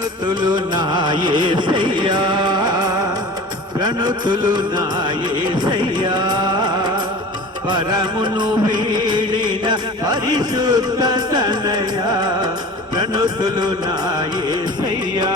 ప్రణుతులు నా యేసయ్యా, ప్రణుతులు నా యేసయ్యా, పరమును వీడిన పరిశుద్ధ తనయా, ప్రణుతులు నా యేసయ్యా,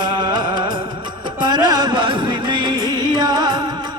పరవాసినయ్యా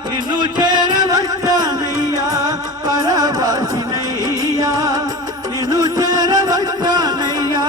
నిన్ను చేరవచ్చానయ్యా, పరవాసినయ్యా నిన్ను చేరవచ్చానయ్యా,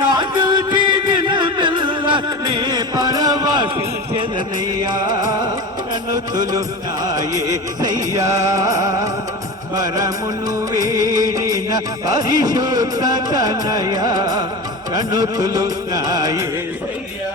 రాజుకి దినమెల్ల నే పరవశించెదనయ్యా, ప్రణుతులు నా యేసయ్యా, పరమును వీడిన పరిశుద్ధ తనయా, ప్రణుతులు నా యేసయ్యా.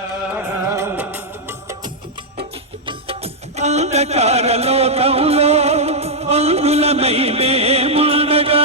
అంధకార లోకంలో అందులమై మేముండగా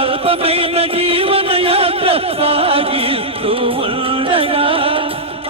అల్పమైన జీవన యాత్ర సాగిస్తూ ఉండగా,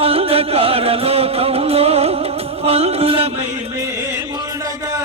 అంధకార లోకంలో అందులమై మేముండగా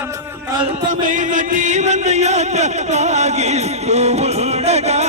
అల్పమైన జీవన యాత్ర సాగిస్తూ ఉండగా,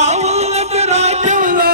ఆ ఉన్నత రాజ్యంలో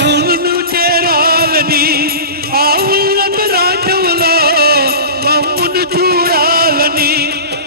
నిన్ను చేరాలని, ఆ ఉన్నత రాజ్యంలో మమ్మును చూడాలని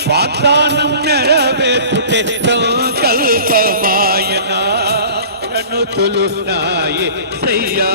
వాగ్దానం నెరవేర్చుటే సంకల్పమాయన, ప్రణుతులు నా యేసయ్యా,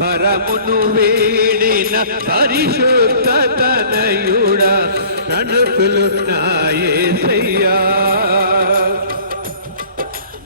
పరమును వీడిన పరిశుద్ధ తనయుడా, ప్రణుతులు నా యేసయ్యా.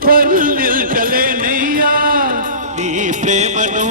వర్ణించలేనయ్యా నీ ప్రేమను,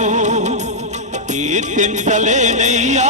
కీర్తించలేనయ్యా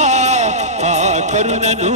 ఆ కరుణను,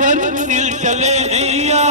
వర్ణించలేనయ్యా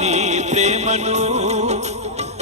నీ ప్రేమను,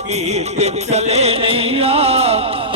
కీర్తించలేనయ్యా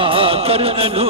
ఆ కరుణను,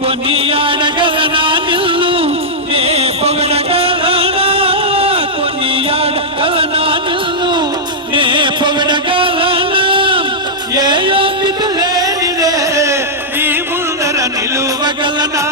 కొనియాడగలనా నిన్ను నే పొగడగలనా, కొనియాడగలనా నిన్ను నే పొగడగలనా, ఏ యోగ్యత లేనిదే నీ ముందర నిలువగలనా,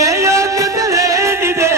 ఏ యోగ్యత లేనిదే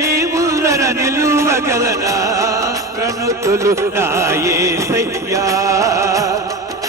నీ ముందర నిలువగలనా, ప్రణుతులు నా యేసయ్యా,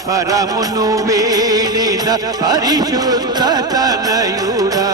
పరమును వీడిన పరిశుద్ధ తనయుడా,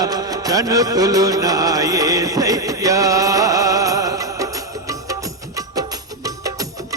ప్రణుతులు నా యేసయ్యా.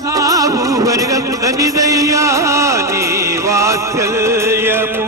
నా ఊహరిగనిదయ్యా నీ వాత్సల్యము,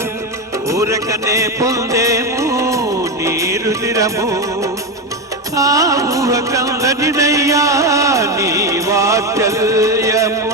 ఊరకనే పొందేము నీ రుదిరము, నా ఊహకందనిదయ్యా నీ వాత్సల్యము,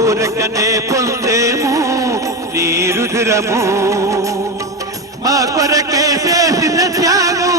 ఊరకనే పొందేము నీ రుదిరము, మా కొరకే చేసిన త్యాగం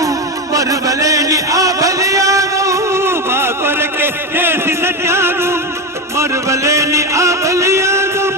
మరువలేని ఆ బలియాగం, మా కొరకే చేసిన త్యాగం మరువలేని ఆ బలియాగం,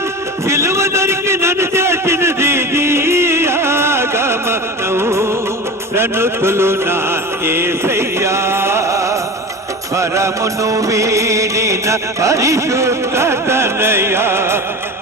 విలువ దొరికి నన్ను చేసినది ఆగమనం, ప్రణుతులు నా యేసయ్యా, పరమును వీడిన పరిశుద్ధ తనయా,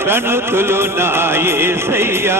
ప్రణుతులు నా యేసయ్యా.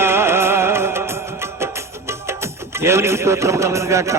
దేవునికి స్తోత్రం కలుగును గాక.